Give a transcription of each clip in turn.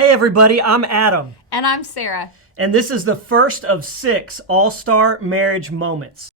Hey everybody, I'm Adam, And I'm Sarah. and this is the first of 6 All-Star Marriage Moments.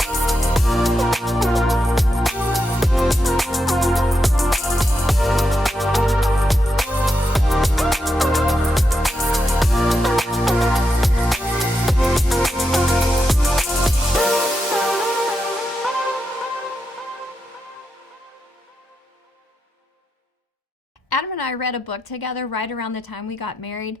Adam and I read a book together right around the time we got married,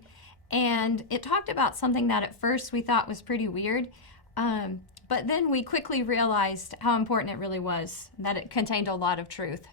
and it talked about something that at first we thought was pretty weird, but then we quickly realized how important it really was, that it contained a lot of truth.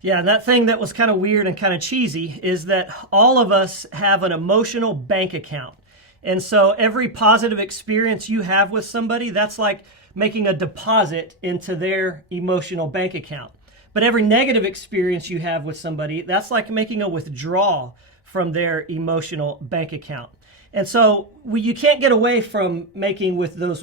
Yeah, and that thing that was kind of weird and kind of cheesy is that all of us have an emotional bank account. And so every positive experience you have with somebody, that's like making a deposit into their emotional bank account. But every negative experience you have with somebody, that's like making a withdrawal from their emotional bank account. And so you can't get away from making with those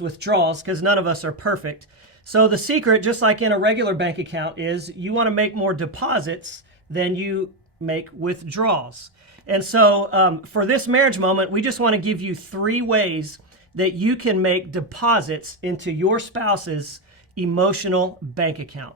withdrawals because none of us are perfect. So the secret, just like in a regular bank account, is you want to make more deposits than you make withdrawals. And so for this marriage moment, we just want to give you 3 ways that you can make deposits into your spouse's emotional bank account.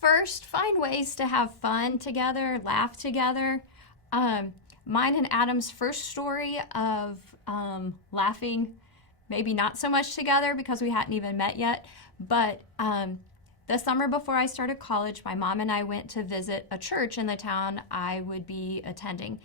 First, find ways to have fun together, laugh together. Mine and Adam's first story of laughing, maybe not so much together because we hadn't even met yet, but the summer before I started college, my mom and I went to visit a church in the town I would be attending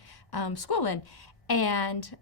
school in. And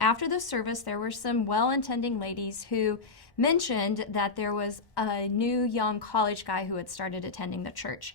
after the service, there were some well-intending ladies who mentioned that there was a new young college guy who had started attending the church.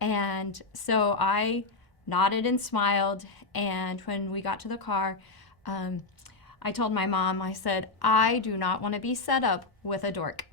And so I nodded and smiled, and when we got to the car, I told my mom, I said, I do not want to be set up with a dork.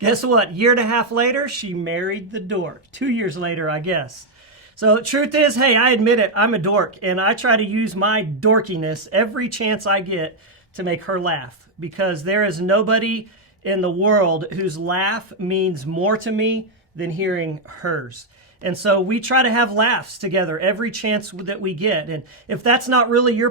Guess what? 1.5 years later, she married the dork. 2 years later, I guess. So truth is, hey, I admit it, I'm a dork, and I try to use my dorkiness every chance I get to make her laugh, because there is nobody in the world whose laugh means more to me than hearing hers. And so we try to have laughs together every chance that we get. And if that's not really your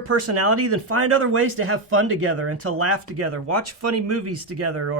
personality, then find other ways to have fun together and to laugh together. Watch funny movies together,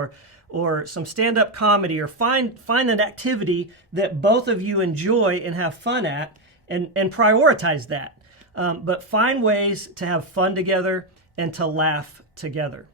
or some stand-up comedy, or find an activity that both of you enjoy and have fun at, and prioritize that. But find ways to have fun together and to laugh together.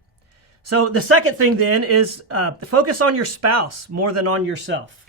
So the second thing then is focus on your spouse more than on yourself.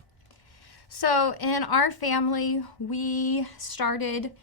So in our family, we started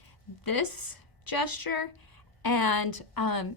this gesture, and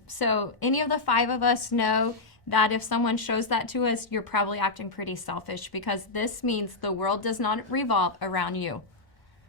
so any of the 5 of us know that if someone shows that to us, you're probably acting pretty selfish, because this means the world does not revolve around you.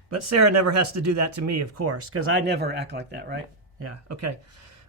But Sarah never has to do that to me, of course, because I never act like that, right? Yeah, okay.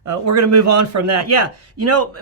We're going to move on from that. Yeah,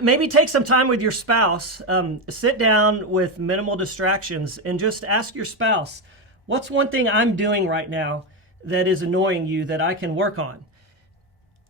maybe take some time with your spouse. Sit down with minimal distractions and just ask your spouse, what's one thing I'm doing right now that is annoying you that I can work on?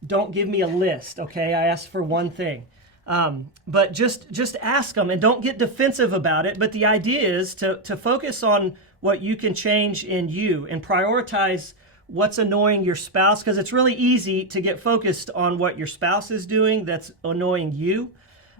Don't give me a list, okay? I asked for one thing. But just ask them, and don't get defensive about it. But the idea is to focus on what you can change in you and prioritize what's annoying your spouse, because it's really easy to get focused on what your spouse is doing that's annoying you.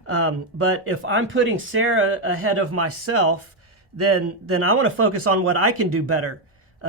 But if I'm putting Sarah ahead of myself, then I want to focus on what I can do better,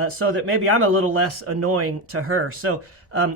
so that maybe I'm a little less annoying to her. So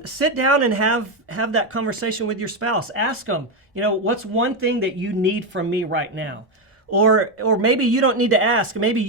sit down and have that conversation with your spouse. Ask them, what's one thing that you need from me right now? Or maybe you don't need to ask. Maybe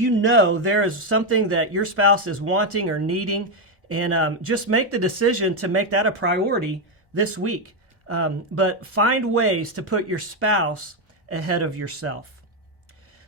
there is something that your spouse is wanting or needing, and just make the decision to make that a priority this week. But find ways to put your spouse ahead of yourself.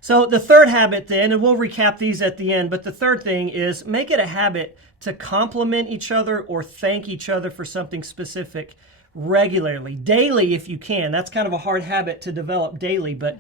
So the third habit then, and we'll recap these at the end, but the third thing is make it a habit to compliment each other or thank each other for something specific regularly, daily if you can. That's kind of a hard habit to develop daily, but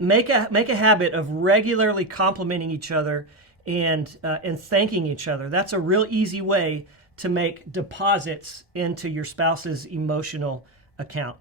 make a habit of regularly complimenting each other and thanking each other. That's a real easy way to make deposits into your spouse's emotional account.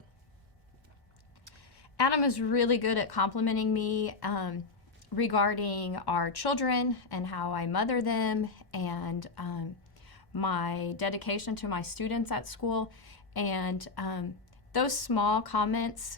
Adam is really good at complimenting me. regarding our children and how I mother them, and my dedication to my students at school. And those small comments,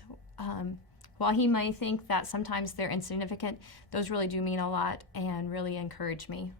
while he may think that sometimes they're insignificant, those really do mean a lot and really encourage me.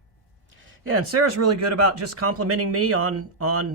Yeah, and Sarah's really good about just complimenting me on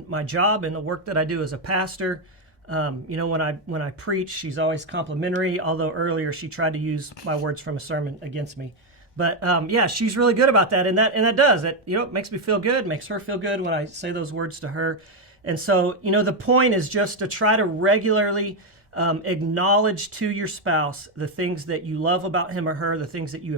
my job and the work that I do as a pastor. When I preach, she's always complimentary, although earlier she tried to use my words from a sermon against me. But yeah, she's really good about that, and that does it. It makes me feel good, makes her feel good when I say those words to her. And so, the point is just to try to regularly acknowledge to your spouse the things that you love about him or her, the things that you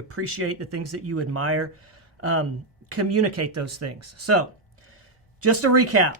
appreciate, the things that you admire. Communicate those things. So, just to recap,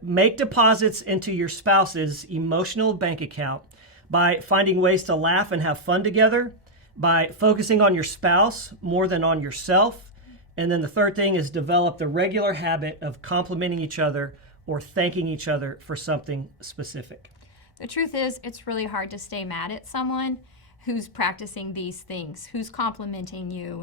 make deposits into your spouse's emotional bank account by finding ways to laugh and have fun together, by focusing on your spouse more than on yourself. And then the third thing is develop the regular habit of complimenting each other or thanking each other for something specific. The truth is, it's really hard to stay mad at someone who's practicing these things, who's complimenting you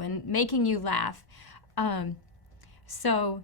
and making you laugh. So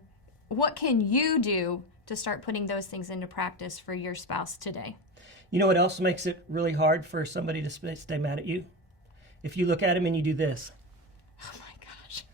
what can you do to start putting those things into practice for your spouse today? You know what else makes it really hard for somebody to stay mad at you? If you look at him and you do this. Oh my gosh.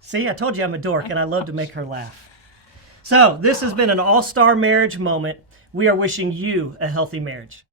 See, I told you I'm a dork and I love to make her laugh. So this has been an all-star marriage moment. We are wishing you a healthy marriage.